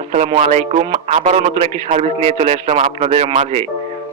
আসসালামু আলাইকুম। আবারও নতুন একটি সার্ভিস নিয়ে চলে আসলাম আপনাদের মাঝে।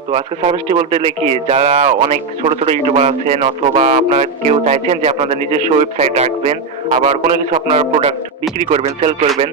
তো আজকে সার্ভিসটি বলতে গেলে কি, যারা অনেক ছোট, ছোট ইউটিউবার আছেন অথবা আপনারা কেউ চাইছেন যে আপনাদের নিজস্ব ওয়েবসাইট রাখবেন, আবার কোনো কিছু আপনার প্রোডাক্ট বিক্রি করবেন, সেল করবেন।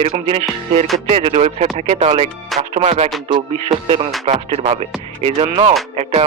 এরকম জিনিসের ক্ষেত্রে যদি ওয়েবসাইট থাকে তাহলে কাস্টমাররা কিন্তু বিশ্বস্ত এবং ট্রাস্টেড ভাবে। এজন্য একটা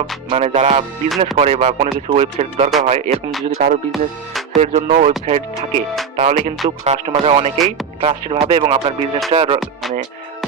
যারা বিজনেস করে বা কোনো কিছু ওয়েবসাইট দরকার হয়, এরকম যদি কারো বিজনেস এর জন্য ওয়েবসাইট থাকে তাহলে কিন্তু কাস্টমাররা অনেকেই ট্রাস্টেড ভাবে এবং আপনার বিজনেসটা মানে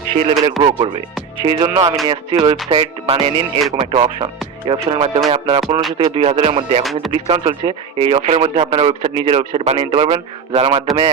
সেই লেভেলে গ্রো করবে। সেই জন্য আমি নিয়ে আসছি ওয়েবসাইট বানিয়ে নিন এরকম একটা অপশন। এই অপশনের মাধ্যমে আপনারা 1500 থেকে 2000-এর মধ্যে, এখন কিন্তু ডিসকাউন্ট চলছে, এই অফারের মধ্যে আপনারা নিজের ওয়েবসাইট বানিয়ে নিতে পারবেন, যার মাধ্যমে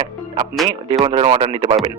আপনি যে কোনো ধরনের অর্ডার নিতে পারবেন।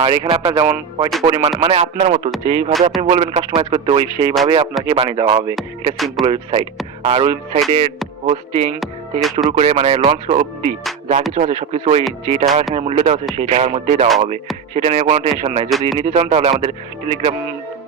আর এখানে আপনার যেমন কয়টি পরিমাণ আপনার মতো যেইভাবে আপনি বলবেন কাস্টমাইজ করতে, ওই সেইভাবে আপনাকে বানিয়ে দেওয়া হবে। এটা সিম্পল ওয়েবসাইট। আর ওয়েবসাইটের হোস্টিং থেকে শুরু করে লঞ্চ অবধি যা কিছু আছে সবকিছু ওই যে টাকা এখানে মূল্য দেওয়া আছে সেই টাকার মধ্যেই দেওয়া হবে। সেটা নিয়ে কোনো টেনশন নাই। যদি নিতে চান তাহলে আমাদের টেলিগ্রাম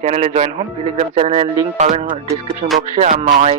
চ্যানেলে জয়েন হন। টেলিগ্রাম চ্যানেলের লিঙ্ক পাবেন ডিসক্রিপশন বক্সে, আর না হয়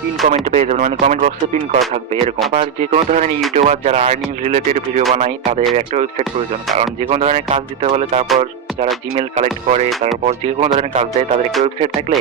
পিন কমেন্টে পেয়ে যাবেন, কমেন্ট বক্সে পিন করা থাকবে এরকম। আবার যে কোনো ধরনের ইউটিউবার যারা আর্নিং রিলেটেড ভিডিও বানায় তাদের একটা ওয়েবসাইট প্রয়োজন, কারণ যে কোনো ধরনের কাজ দিতে হলে, তারপর যারা জিমেল কালেক্ট করে, তারপর যে কোনো ধরনের কাজ দেয়, তাদের একটা ওয়েবসাইট থাকলে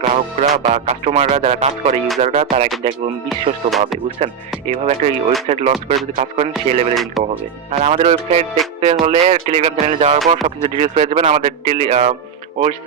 গ্রাহকরা বা কাস্টমাররা যারা কাজ করে, ইউজাররা, তারা কিন্তু একদম বিশ্বস্ত ভাবে, বুঝছেন? এইভাবে একটা ওয়েবসাইট লঞ্চ করে যদি কাজ করেন সেই লেভেলের ইনকাম হবে। আর আমাদের ওয়েবসাইট দেখতে হলে টেলিগ্রাম চ্যানেলে যাওয়ার পর সবকিছু ডিটেলস পেয়ে যাবেন। আমাদের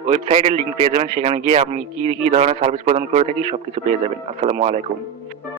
ওয়েবসাইটের লিঙ্ক পেয়ে যাবেন, সেখানে গিয়ে আপনি কি কি ধরনের সার্ভিস প্রদান করে থাকি সবকিছু পেয়ে যাবেন। আসসালামু আলাইকুম।